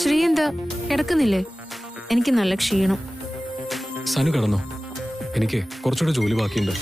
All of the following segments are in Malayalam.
ശ്രീ എന്താ കിടക്കുന്നില്ലേ? എനിക്ക് നല്ല ക്ഷീണം. സനു കിടന്നോ? എനിക്ക് കുറച്ചുകൂടെ ജോലി ബാക്കിയുണ്ട്.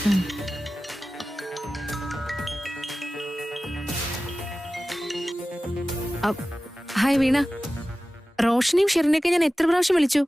ഹായ് വീണ. റോഷനിയും ഷെറിനെയൊക്കെ ഞാൻ എത്ര പ്രാവശ്യം വിളിച്ചു,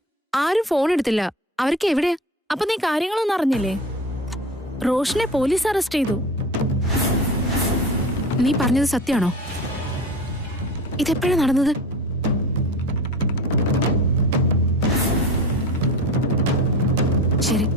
ആരും ഫോൺ എടുത്തില്ല. അവർക്ക് എവിടെയാ? അപ്പൊ നീ കാര്യങ്ങളൊന്നും അറിഞ്ഞില്ലേ? റോഷനെ പോലീസ് അറസ്റ്റ് ചെയ്തു. നീ പറഞ്ഞത് സത്യമാണോ? ഇതെപ്പോഴാ നടന്നത്? ശരി,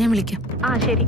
ഞാൻ വിളിക്കാം. ശരി.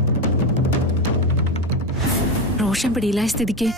റോഷൻ പിടിയിലായ സ്ഥിതിക്ക്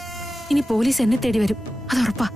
ഇനി പോലീസ് എന്നെ തേടി വരും, അത് ഉറപ്പാ.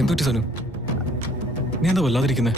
എന്തുപറ്റി സനു? നീ എന്താ വല്ലാതിരിക്കുന്നേ?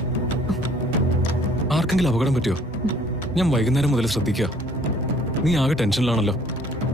ആർക്കെങ്കിലും അപകടം പറ്റിയോ? ഞാൻ വൈകുന്നേരം മുതൽ ശ്രദ്ധിക്കുക. നീ ആകെ ടെൻഷനിലാണല്ലോ.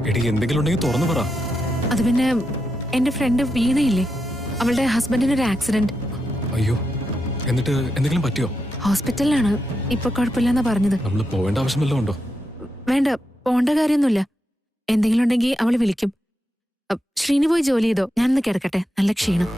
എടി, എന്തെങ്കിലും ഉണ്ടെങ്കിൽ തുറന്നു പറ. അത് പിന്നെ എന്റെ ഫ്രണ്ട് വീണയില്ലേ, അവളുടെ ഹസ്ബൻഡിന് ഒരു ആക്സിഡന്റ്. അയ്യോ, എന്നിട്ട് എന്തെങ്കിലും പറ്റിയോ? ഹോസ്പിറ്റലിലാണ്, ഇപ്പൊ കുഴപ്പമില്ലെന്നാ പറഞ്ഞത്. നമ്മൾ പോവേണ്ട ആവശ്യം വല്ലതും ഉണ്ടോ? വേണ്ട, പോണ്ട കാര്യമൊന്നുമില്ല. എന്തെങ്കിലും ഉണ്ടെങ്കിൽ അവള് വിളിക്കും. ശ്രീനി പോയി ജോലി ചെയ്തോ, ഞാനൊന്ന് കിടക്കട്ടെ, നല്ല ക്ഷീണം.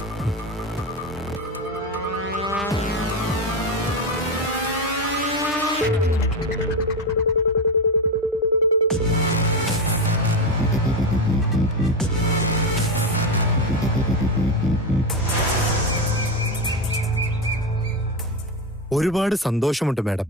ഒരുപാട് സന്തോഷമുണ്ട് മാഡം.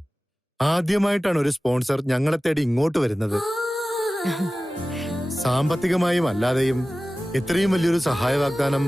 ആദ്യമായിട്ടാണ് ഒരു സ്പോൺസർ ഞങ്ങളെ തേടി ഇങ്ങോട്ട് വരുന്നത്. സാമ്പത്തികമായും അല്ലാതെയും ഇത്രയും വലിയൊരു സഹായ വാഗ്ദാനം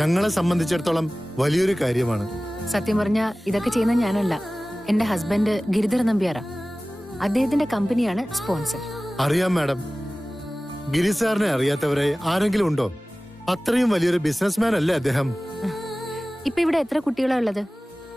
ഞങ്ങളെ സംബന്ധിച്ചിടത്തോളം വലിയൊരു കാര്യമാണ്. സത്യം പറഞ്ഞ ഇതൊക്കെ ചെയ്യുന്ന ഞാനല്ല, എന്റെ ഹസ്ബൻഡ് ഗിരിധർ നമ്പ്യാറാ. അദ്ദേഹത്തിന്റെ കമ്പനിയാണ് സ്പോൺസർ. അറിയാം മാഡം. ഗിരി സാറിനെ അറിയാത്തവരെ ആരെങ്കിലും ഉണ്ടോ? അത്രയും വലിയൊരു ബിസിനസ്മാൻ അല്ലേ അദ്ദേഹം. ഇപ്പൊ ഇവിടെ എത്ര കുട്ടികളാ ഉള്ളത്?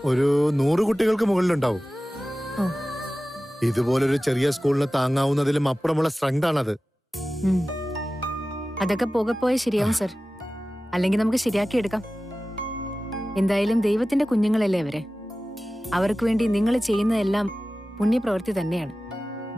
ഒരു 100 കുട്ടികൾക്ക് മുകളിലുണ്ടാവും. ഇതുപോലൊരു ചെറിയ സ്കൂളിന് താങ്ങാവുന്നതിലും അപ്പുറമുള്ള സ്ട്രെങ്ത് ആണത്. അതൊക്കെ പോകെ ശരിയാവും സർ. അല്ലെങ്കിൽ നമുക്ക് ശരിയാക്കി എടുക്കാം. എന്തായാലും ദൈവത്തിന്റെ കുഞ്ഞുങ്ങളല്ലേ അവര്. അവർക്ക് വേണ്ടി നിങ്ങൾ ചെയ്യുന്നതെല്ലാം പുണ്യപ്രവൃത്തി തന്നെയാണ്.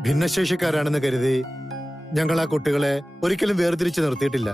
ഭിന്നശേഷിക്കാരാണെന്ന് കരുതി ഞങ്ങൾ ആ കുട്ടികളെ ഒരിക്കലും വേർതിരിച്ചു നിർത്തിയിട്ടില്ല.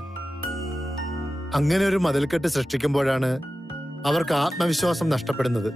അങ്ങനെ ഒരു മതിൽക്കെട്ട് സൃഷ്ടിക്കുമ്പോഴാണ് അവർക്ക് ആത്മവിശ്വാസം നഷ്ടപ്പെടുന്നത്.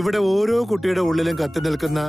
ഇവിടെ ഓരോ കുട്ടിയുടെ ഉള്ളിലും കത്തി നിൽക്കുന്ന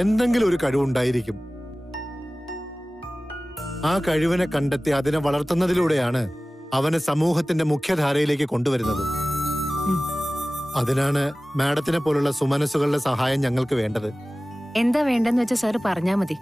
എന്തെങ്കിലും ഒരു കഴിവുണ്ടായിരിക്കും. ആ കഴിവിനെ കണ്ടെത്തി അതിനെ വളർത്തുന്നതിലൂടെയാണ് അവനെ സമൂഹത്തിന്റെ മുഖ്യധാരയിലേക്ക് കൊണ്ടുവരുന്നത്. അതിനാണ് മാഡത്തിനെ പോലുള്ള സുമനസ്സുകളുടെ സഹായം ഞങ്ങൾക്ക് വേണ്ടത്. എന്താ വേണ്ടെന്ന് വെച്ചാൽ സാർ പറഞ്ഞാൽ മതി,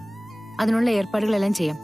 അതിനുള്ള ഏർപ്പാടുകളെല്ലാം ചെയ്യാം.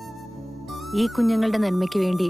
ഈ കുഞ്ഞുങ്ങളുടെ നന്മയ്ക്ക് വേണ്ടി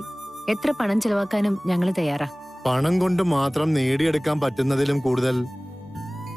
എത്ര പണം ചെലവാക്കാനും ഞങ്ങൾ തയ്യാറാ. പണം കൊണ്ട് മാത്രം നേടിയെടുക്കാൻ പറ്റുന്നതിലും കൂടുതൽ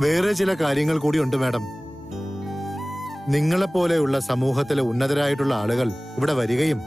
വേറെ ചില കാര്യങ്ങൾ കൂടി ഉണ്ട് മാഡം. നിങ്ങളെപ്പോലെയുള്ള സമൂഹത്തിലെ ഉന്നതരായിട്ടുള്ള ആളുകൾ ഇവിടെ വരികയും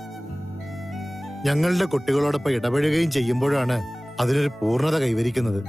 ഞങ്ങളുടെ കുട്ടികളോടൊപ്പം ഇടപഴകുകയും ചെയ്യുമ്പോഴാണ് അതിനൊരു പൂർണ്ണത കൈവരിക്കുന്നത്.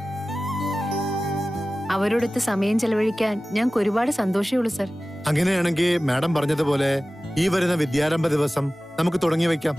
അവരോടൊത്ത് സമയം ചെലവഴിക്കാൻ ഞങ്ങൾക്ക് ഒരുപാട് സന്തോഷമുള്ളൂ സർ. അങ്ങനെയാണെങ്കിൽ മാഡം പറഞ്ഞതുപോലെ ഈ വരുന്ന വിദ്യാരംഭ ദിവസം നമുക്ക് തുടങ്ങി വയ്ക്കാം.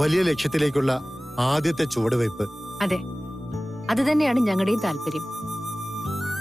വലിയ ലക്ഷ്യത്തിലേക്കുള്ള ആദ്യത്തെ ചുവടുവയ്പ്. അതെ, അത് തന്നെയാണ് ഞങ്ങളുടെയും താല്പര്യം.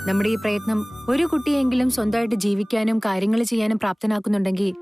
നമ്മുടെ ഈ പ്രയത്നം ഒരു കുട്ടിയെങ്കിലും സ്വന്തമായിട്ട് ജീവിക്കാനും കാര്യങ്ങൾ ചെയ്യാനും പ്രാപ്തനാക്കുന്നുണ്ടെങ്കിൽ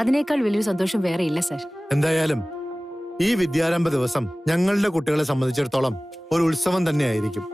അതിനേക്കാൾ വലിയൊരു സന്തോഷം വേറെ ഇല്ല സർ. എന്തായാലും ഈ വിദ്യാരംഭ ദിവസം ഞങ്ങളുടെ കുട്ടികളെ സംബന്ധിച്ചിടത്തോളം ഒരു ഉത്സവം തന്നെയായിരിക്കും.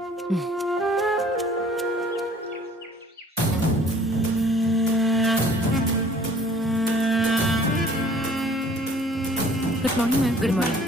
Good morning ma'am. Good morning.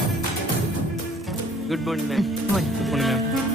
Good morning ma'am. Morning. Morning ma'am.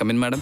Come in, madam.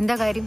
എന്താ കാര്യം?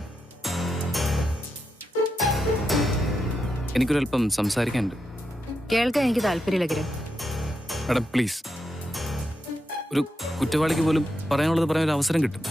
എനിക്കൊരല്പം സംസാരിക്കാനുണ്ട്. കേൾക്കാൻ എനിക്ക് താല്പര്യമില്ല കിരൺ. മാഡം പ്ലീസ്, ഒരു കുറ്റവാളിക്ക് പോലും പറയാനുള്ളത് പറയാൻ ഒരു അവസരം കിട്ടും.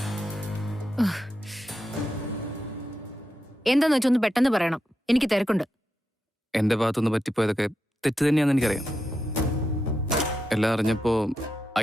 എന്താന്ന് വെച്ചൊന്ന് പെട്ടെന്ന് പറയണം, എനിക്ക് തിരക്കുണ്ട്. എൻ്റെ ഭാഗത്തുനിന്ന് പറ്റിപ്പോയതൊക്കെ തെറ്റ് തന്നെയാണെന്ന് എനിക്കറിയാം. എല്ലാം അറിഞ്ഞപ്പോൾ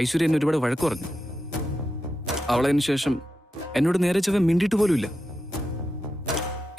ഐശ്വര്യ എന്നെ ഒരുപാട് വഴക്ക് പറഞ്ഞു. അവളതിന് ശേഷം എന്നോട് നേരെ ചൊവ്വേ മിണ്ടിയിട്ട് പോലുമില്ല.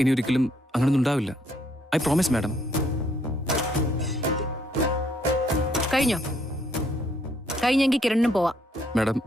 ഇനി ഒരിക്കലും അങ്ങനൊന്നും ഉണ്ടാവില്ല. I promise madam. കഴിഞ്ഞോ? കഴിഞ്ഞെങ്കിൽ കിരണിനും പോവാം. മാഡം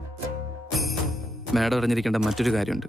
അറിഞ്ഞിരിക്കേണ്ട മറ്റൊരു കാര്യമുണ്ട്.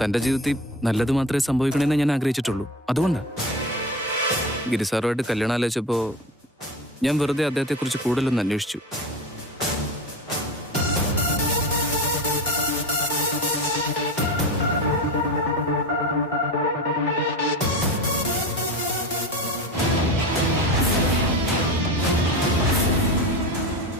തൻ്റെ ജീവിതത്തിൽ നല്ലത് മാത്രമേ സംഭവിക്കണമെന്ന് ഞാൻ ആഗ്രഹിച്ചിട്ടുള്ളൂ. അതുകൊണ്ടാണ് ഗിരിസാറുമായിട്ട് കല്യാണം ആലോചിച്ചപ്പോൾ ഞാൻ വെറുതെ അദ്ദേഹത്തെക്കുറിച്ച് കൂടുതലൊന്ന് അന്വേഷിച്ചു.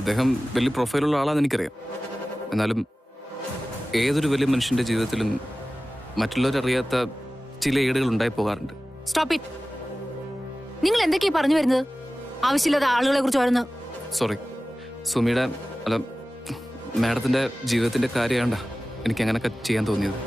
അദ്ദേഹം വലിയ പ്രൊഫൈലുള്ള ആളാണെന്ന് എനിക്കറിയാം. എന്നാലും ഏതൊരു വലിയ മനുഷ്യൻ്റെ ജീവിതത്തിലും മറ്റുള്ളവരറിയാത്ത ചില ഏടുകൾ ഉണ്ടായി പോകാറുണ്ട്. Stop it. നിങ്ങൾ എന്തൊക്കെയാ പറഞ്ഞു വരുന്നത്? ആവശ്യമില്ലാത്ത ആളുകളെ കുറിച്ച് പറയുന്നത്. സോറി, സുമിയുടെ അല്ല മാഡത്തിൻ്റെ ജീവിതത്തിൻ്റെ കാര്യമാണ്ട എനിക്ക് അങ്ങനെയൊക്കെ ചെയ്യാൻ തോന്നിയത്.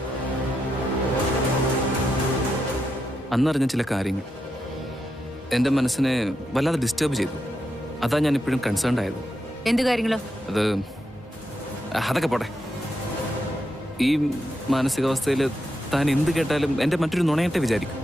അന്നറിഞ്ഞ ചില കാര്യങ്ങൾ എൻ്റെ മനസ്സിനെ വല്ലാതെ ഡിസ്റ്റർബ് ചെയ്തു. അതാ ഞാൻ ഇപ്പോഴും കൺസേൺഡ് ആയത്. എന്ത് കാര്യങ്ങളോ? അതൊക്കെ പോട്ടെ. ഈ മാനസികാവസ്ഥയിൽ താൻ എന്ത് കേട്ടാലും എൻ്റെ മറ്റൊരു നുണയട്ടെ വിചാരിക്കും.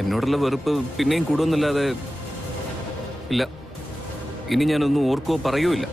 എന്നോടുള്ള വെറുപ്പ് പിന്നെയും കൂടുമെന്നല്ലാതെ ഇല്ല. ഇനി ഞാനൊന്നും ഓർക്കുകയോ പറയുകയില്ല.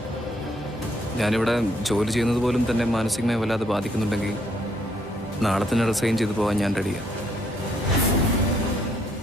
ഞാനിവിടെ ജോലി ചെയ്യുന്നത് പോലും തന്നെ മാനസികമായി വല്ലാതെ ബാധിക്കുന്നുണ്ടെങ്കിൽ നാളെ തന്നെ റിസൈൻ ചെയ്തു പോകാൻ ഞാൻ റെഡിയാണ്.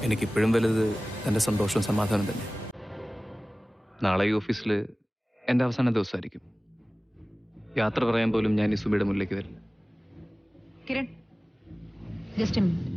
എനിക്കിപ്പോഴും വലുത് എൻ്റെ സന്തോഷവും സമാധാനം തന്നെ. നാളെ ഈ ഓഫീസിൽ എൻ്റെ അവസാന ദിവസമായിരിക്കും. യാത്ര പറയാൻ പോലും ഞാൻ ഈ സുമിയുടെ മുന്നിലേക്ക് വരില്ല. Kiran, just a minute.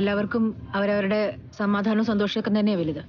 എല്ലാവർക്കും അവരവരുടെ സമാധാനവും സന്തോഷമൊക്കെ തന്നെയാണ് വലുത്.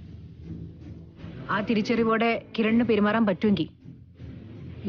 ആ തിരിച്ചറിവോടെ കിരണിന് പെരുമാറാൻ പറ്റുമെങ്കിൽ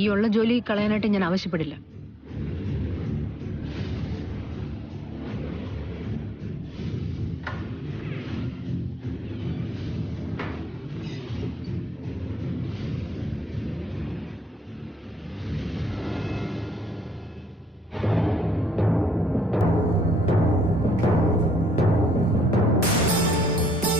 ഈ ഉള്ള ജോലി കളയാനായിട്ട് ഞാൻ ആവശ്യപ്പെടില്ല.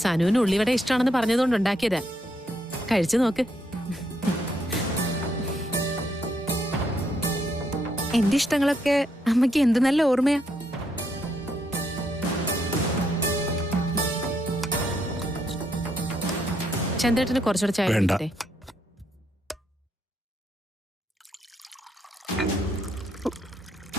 സനുവിന് ഉള്ളിവട ഇഷ്ടമാണെന്ന് പറഞ്ഞതുകൊണ്ട് ഉണ്ടാക്കിയതാ. കഴിച്ചു നോക്ക്. എന്റെ ഇഷ്ടങ്ങളൊക്കെ അമ്മയ്ക്ക് എന്ത് നല്ല ഓർമ്മയാ. ചന്ദ്രേട്ടന് കുറച്ചുകൂടെ ചായ വേണ്ട. കുടിക്കട്ടെ?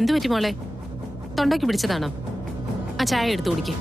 എന്തു പറ്റി മോളെ? തൊണ്ടയ്ക്ക് പിടിച്ചതാണോ? ആ ചായ എടുത്തു കുടിക്കേ.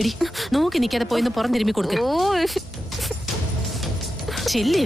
എടി നോക്കി നിൽക്കാതെ പോയിന്ന് പുറം തിരുമ്മി കൊടുക്ക. ചെല്ലേ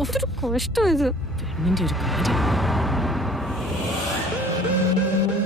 ഒരു കഷ്ടം ഇത്. പെണ്ണിന്റെ ഒരു കാര്യം.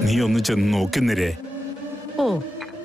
നീ ഒന്ന് ചെന്ന് നോക്കുന്നിരേ. ഓ,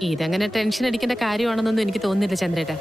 ഇതങ്ങനെ ടെൻഷൻ അടിക്കേണ്ട കാര്യമാണെന്നൊന്നും എനിക്ക് തോന്നുന്നില്ല ചന്ദ്രേട്ടാ.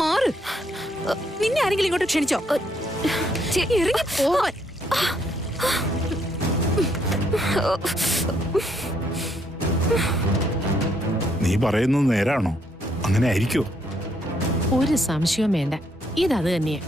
മാറ്. നിന്നെ ആരെങ്കിലും ഇങ്ങോട്ട് ക്ഷണിച്ചോ? ഇറങ്ങി പോവാൻ. നീ പറയുന്നത് നേരാണോ? അങ്ങനെ ആയിരിക്കോ? ഒരു സംശയവും വേണ്ട, ഇതത് തന്നെയാ.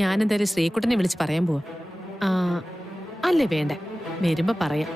ഞാനെന്തായാലും ശ്രീകുട്ടനെ വിളിച്ച് പറയാൻ പോവാ. അല്ലേ വേണ്ട, വരുമ്പോ പറയാം.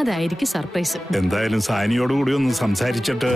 അതായിരിക്കും സർപ്രൈസ്. എന്തായാലും സാനിയോടുകൂടി ഒന്ന് സംസാരിച്ചിട്ട്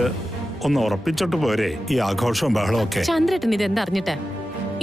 ഒന്ന് ഉറപ്പിച്ചിട്ട് പോരെ ഈ ആഘോഷവും ബഹളവും ഒക്കെ. ചന്ദ്രേട്ടൻ ഇതെന്താ അറിഞ്ഞിട്ടാ?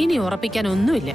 ഇനി ഉറപ്പിക്കാൻ ഒന്നുമില്ല.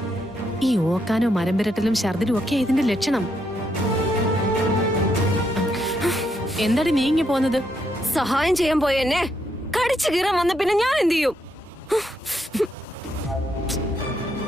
ഈ ഓക്കാനോ മരം പുരട്ടലും ഛർദിലും ഒക്കെ ഇതിന്റെ ലക്ഷണം. എന്താടി നീങ്ങി പോന്നത്? സഹായം ചെയ്യാൻ പോയ എന്നെ കടിച്ചു കീറാൻ വന്ന പിന്നെ ഞാൻ എന്ത് ചെയ്യും?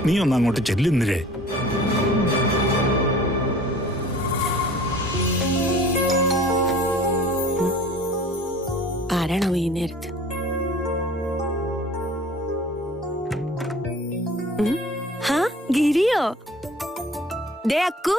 നീ ഒന്ന് അങ്ങോട്ട് ചെല്ലുന്നിരേ. ഇതാരാണോ ഈ നേരത്ത്? ഗിരിയോ? ദേ അക്കു,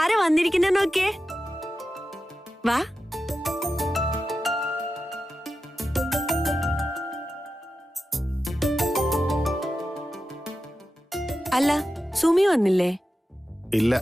ആരാ വന്നിരിക്കുന്ന നോക്കിയേ. വാ. അല്ല, സുമി വന്നില്ലേ? ഇല്ല.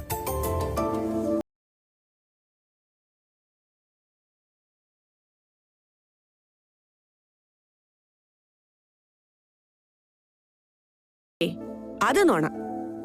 അത് നോണ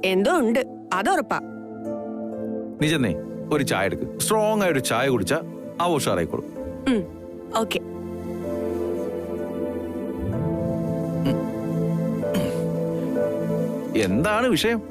എന്തോ ഉണ്ട്, അതുറപ്പാ. നീ ചെന്നേ ഒരു ചായ എടുക്ക്. സ്ട്രോങ് ആയ ഒരു ചായ കുടിച്ചാ ആ ഉഷാറായിക്കോളും. ഓക്കെ. എന്താണ് വിഷയം?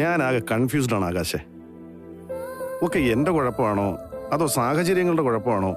ഞാനാകെ കൺഫ്യൂസ്ഡ് ആണ് ആകാശേ. ഒക്കെ എന്റെ കുഴപ്പമാണോ അതോ സാഹചര്യങ്ങളുടെ കുഴപ്പമാണോ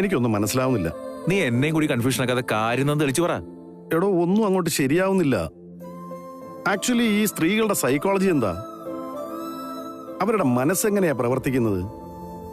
എനിക്കൊന്നും മനസ്സിലാവുന്നില്ല. നീ എന്നെയും കൂടി കൺഫ്യൂഷൻ ആക്കാതെ കാര്യം തെളിച്ചു പറ. എടോ, ഒന്നും അങ്ങോട്ട് ശരിയാവുന്നില്ല. ആക്ച്വലി ഈ സ്ത്രീകളുടെ സൈക്കോളജി എന്താ? അവരുടെ മനസ്സെങ്ങനെയാ പ്രവർത്തിക്കുന്നത്?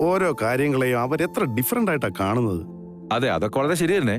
ഓരോ കാര്യങ്ങളെയും അവരെത്ര ഡിഫറെന്റ് ആയിട്ടാ കാണുന്നത്. അതെ, അതൊക്കെ വളരെ ശരി തന്നെ.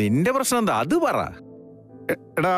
നിന്റെ പ്രശ്നം എന്താ അത് പറ. എടാ,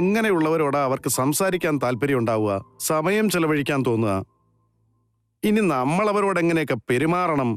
എങ്ങനെയുള്ളവരോടാ അവർക്ക് സംസാരിക്കാൻ താല്പര്യം ഉണ്ടാവുക, സമയം ചെലവഴിക്കാൻ തോന്നുക? ഇനി നമ്മൾ അവരോട് എങ്ങനെയൊക്കെ പെരുമാറണം?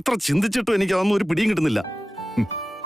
എത്ര ചിന്തിച്ചിട്ടും എനിക്ക് അതൊന്നും ഒരു പിടിയും കിട്ടുന്നില്ല.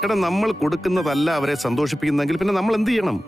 എടാ, നമ്മൾ കൊടുക്കുന്നതല്ല അവരെ സന്തോഷിപ്പിക്കുന്നെങ്കിൽ പിന്നെ നമ്മൾ എന്ത് ചെയ്യണം?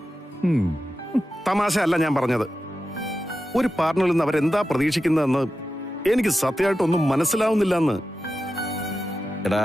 തമാശ അല്ല ഞാൻ പറഞ്ഞത്. ഒരു പാർട്ണറിൽ നിന്ന് അവരെന്താ പ്രതീക്ഷിക്കുന്നതെന്ന് എനിക്ക് സത്യമായിട്ടൊന്നും മനസ്സിലാവുന്നില്ല എന്ന്. എടാ,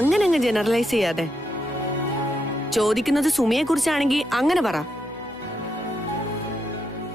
അങ്ങനെ അങ്ങ് ജനറലൈസ് ചെയ്യാതെ. ചോദിക്കുന്നത് സുമിയെ കുറിച്ചാണെങ്കിൽ അങ്ങനെ പറ.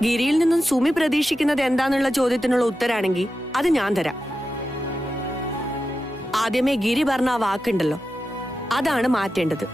ഗിരിയിൽ നിന്നും സുമി പ്രതീക്ഷിക്കുന്നത് എന്താന്നുള്ള ചോദ്യത്തിനുള്ള ഉത്തരാണെങ്കിൽ അത് ഞാൻ തരാം. ആദ്യമേ ഗിരി പറഞ്ഞ ആ വാക്കുണ്ടല്ലോ, അതാണ് മാറ്റേണ്ടത്.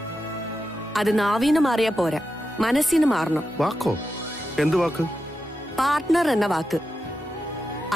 അത് നാവീന്ന് മാറിയാ പോരാ, മനസ്സിന് മാറണം. വാക്കോ? എന്ത് വാക്ക്? പാർട്ട്ണർ എന്ന വാക്ക്.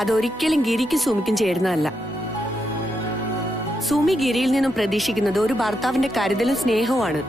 അതൊരിക്കലും ഗിരിക്കും സുമിക്കും ചേരുന്നതല്ല. സുമി ഗിരിയിൽ നിന്നും പ്രതീക്ഷിക്കുന്നത് ഒരു ഭർത്താവിന്റെ കരുതലും സ്നേഹവുമാണ്,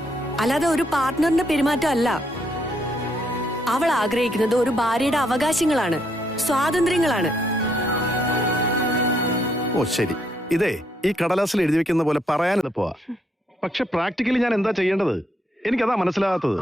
അല്ലാതെ ഒരു പാർട്ട്ണറിന്റെ പെരുമാറ്റം അല്ല. അവൾ ആഗ്രഹിക്കുന്നത് ഒരു ഭാര്യയുടെ അവകാശങ്ങളാണ്, സ്വാതന്ത്ര്യങ്ങളാണ്. ഓ ശരി, ഇതേ ഈ കടലാസിൽ എഴുതി വെക്കുന്ന പോലെ പറയാൻ എളുപ്പമാ. പക്ഷെ പ്രാക്ടിക്കലി ഞാൻ എന്താ ചെയ്യേണ്ടത്? എനിക്കതാ മനസ്സിലാകാത്തത്.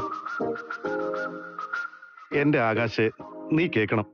എന്റെ ആകാശേ, നീ കേൾക്കണം.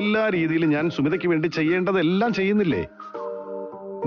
എല്ലാ രീതിയിലും ഞാൻ സുമിതയ്ക്ക് വേണ്ടി ചെയ്യേണ്ടതെല്ലാം ചെയ്യുന്നില്ലേ?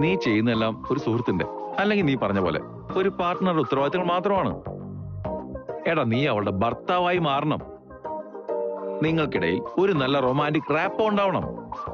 നീ ചെയ്യുന്നതെല്ലാം ഒരു സുഹൃത്തിന്റെ, അല്ലെങ്കിൽ നീ പറഞ്ഞ പോലെ ഒരു പാർട്ട്ണറുടെ ഉത്തരവാദിത്തങ്ങൾ മാത്രമാണ്. എടാ, നീ അവളുടെ ഭർത്താവായി മാറണം. നിങ്ങൾക്കിടയിൽ ഒരു നല്ല റൊമാൻറ്റിക് റാപ്പ് ഉണ്ടാവണം.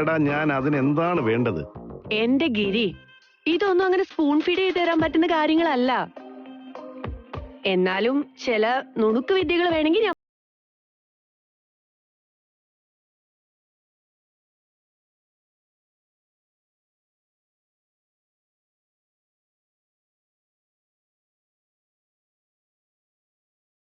എടാ, ഞാൻ അതിനെന്താണ് വേണ്ടത്? എന്റെ ഗിരി, ഇതൊന്നും അങ്ങനെ സ്പൂൺ ഫീഡ് ചെയ്ത് തരാൻ പറ്റുന്ന കാര്യങ്ങളല്ല. എന്നാലും ചില നുണുക്ക് വിദ്യകൾ വേണമെങ്കിൽ ഞാൻ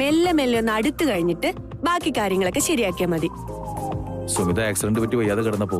മെല്ലെ മെല്ലെ ഒന്ന് അടുത്ത് കഴിഞ്ഞിട്ട് ബാക്കി കാര്യങ്ങളൊക്കെ ശരിയാക്കിയാൽ മതി. സുമിത ആക്സിഡന്റ് പറ്റി വയ്യാതെ കിടന്നപ്പോ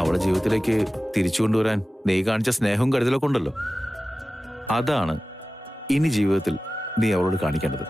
അവളുടെ ജീവിതത്തിലേക്ക് തിരിച്ചു കൊണ്ടുവരാൻ നീ കാണിച്ച സ്നേഹവും കരുതലൊക്കെ ഉണ്ടല്ലോ, അതാണ് ഇനി ജീവിതത്തിൽ നീ അവളോട് കാണിക്കേണ്ടത്.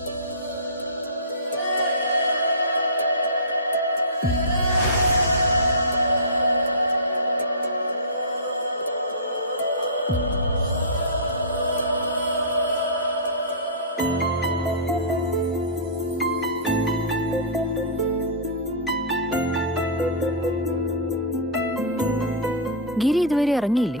ഗിരി ഇതുവരെ ഇറങ്ങിയില്ലേ?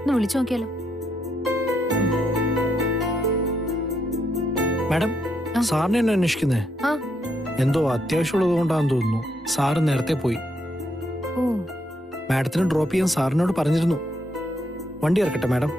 ഒന്ന് വിളിച്ചു നോക്കിയാലോ? മാഡം, സാറിനെ എന്നെ അന്വേഷിക്കുന്നേ? എന്തോ അത്യാവശ്യമുള്ളത് കൊണ്ടാന്ന് തോന്നുന്നു. സാറ് നേരത്തെ പോയി. മാഡത്തിന് ഡ്രോപ്പ് ചെയ്യാൻ സാറിനോട് പറഞ്ഞിരുന്നു. വണ്ടി ഇറക്കട്ടെ മാഡം?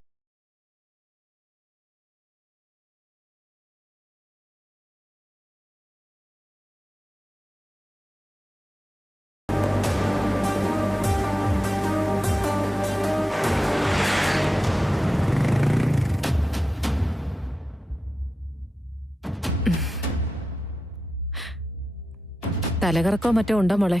തലകറക്കോ മറ്റോ ഉണ്ടോ മോളെ?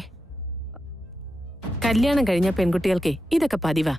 കല്യാണം കഴിഞ്ഞ പെൺകുട്ടികൾക്ക് ഇതൊക്കെ പതിവാ.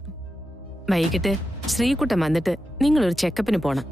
വൈകിട്ട് ശ്രീകുട്ടൻ വന്നിട്ട് നിങ്ങളൊരു ചെക്കപ്പിന് പോണം.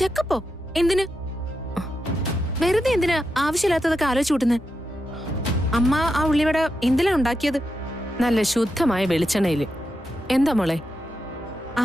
ചെക്കപ്പോ? എന്തിന്? വെറുതെ എന്തിനാ ആവശ്യമില്ലാത്തതൊക്കെ ആലോചിച്ചു കൂട്ടുന്നത്? അമ്മ ആ ഉള്ളിവട എന്തിനാ ഉണ്ടാക്കിയത്? നല്ല ശുദ്ധമായ വെളിച്ചെണ്ണയില്. എന്താ മോളെ?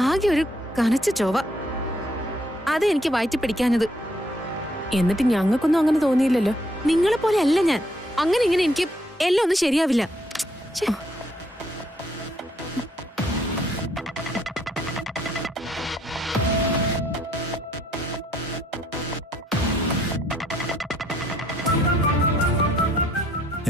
ആകെ ഒരു കനച്ച ചൊവ. അത് എനിക്ക് വയറ്റി പിടിക്കാഞ്ഞത്. എന്നിട്ട് ഞങ്ങൾക്കൊന്നും അങ്ങനെ തോന്നിയില്ലല്ലോ. നിങ്ങളെ പോലെ അല്ല ഞാൻ. അങ്ങനെ ഇങ്ങനെ എനിക്ക് എല്ലാം ഒന്നും ശരിയാവില്ല.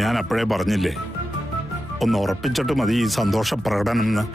ഞാൻ അപ്പോഴേ പറഞ്ഞില്ലേ, ഒന്ന് ഉറപ്പിച്ചിട്ട് മതി ഈ സന്തോഷ പ്രകടനം എന്ന്.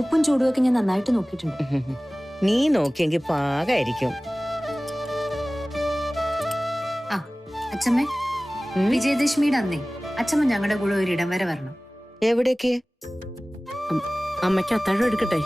ഉപ്പും ചൂടുമൊക്കെ ഞാൻ നന്നായിട്ട് നോക്കിയിട്ടുണ്ട്. നീ നോക്കിയെങ്കിൽ പാകായിരിക്കും. ആ അച്ഛമ്മേ, വിജയദശമിയുടെ അന്നേ അച്ഛമ്മ ഞങ്ങളുടെ കൂടെ ഒരിടം വരെ വരണം. എവിടേക്ക്? അമ്മയ്ക്ക് അത്താഴം എടുക്കട്ടെ?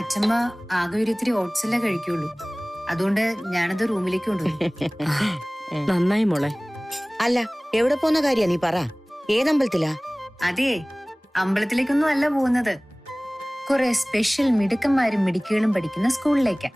അച്ഛമ്മ ആകെ ഒരു ഇത്തിരി ഓട്സല്ലേ കഴിക്കുള്ളൂ. അതുകൊണ്ട് ഞാനത് റൂമിലേക്ക് കൊണ്ടുപോയി. നന്നായി മോളെ. അല്ല, എവിടെ പോന്ന കാര്യ നീ പറ. ഏതമ്പലത്തിലാ? അതെ, അമ്പലത്തിലേക്കൊന്നും അല്ല പോകുന്നത്. കുറെ സ്പെഷ്യൽ മിടുക്കന്മാരും മിടുക്കികളും പഠിക്കുന്ന സ്കൂളിലേക്കാ.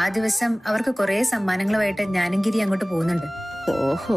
ആ ദിവസം അവർക്ക് കുറെ സമ്മാനങ്ങളുമായിട്ട് ഞാനും ഗിരി അങ്ങോട്ട് പോകുന്നുണ്ട്. ഓഹോ,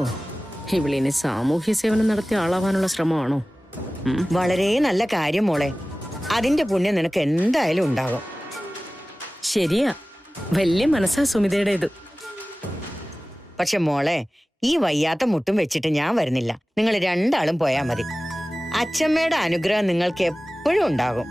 ഇവളിനി സാമൂഹ്യ സേവനം നടത്തിയ ആളാവാനുള്ള ശ്രമമാണോ? വളരെ നല്ല കാര്യം മോളെ. അതിന്റെ പുണ്യം നിനക്ക് എന്തായാലും ഉണ്ടാകും. ശരിയാ, വലിയ മനസ്സാ സുമിതയുടെ ഇത്. പക്ഷെ മോളെ, ഈ വയ്യാത്ത മുട്ടും വെച്ചിട്ട് ഞാൻ വരുന്നില്ല. നിങ്ങൾ രണ്ടാളും പോയാ മതി. അച്ഛമ്മയുടെ അനുഗ്രഹം നിങ്ങൾക്ക് എപ്പോഴും ഉണ്ടാകും.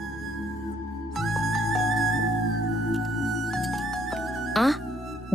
ആ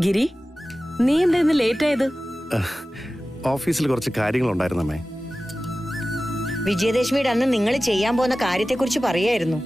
ഗിരി, നീ എന്താ ഇന്ന് ലേറ്റ് ആയത്? ഓഫീസിൽ കുറച്ച് കാര്യങ്ങളുണ്ടായിരുന്നമ്മേ. വിജയദശമിയുടെ അന്ന് നിങ്ങൾ ചെയ്യാൻ പോകുന്ന കാര്യത്തെക്കുറിച്ച് പറയായിരുന്നു.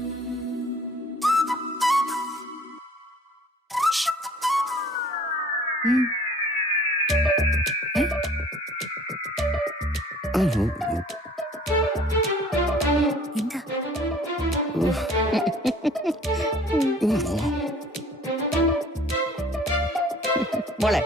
മോളെ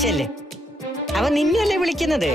ചെല്ലേ, അവൻ നിന്നെയല്ലേ വിളിക്കുന്നത്?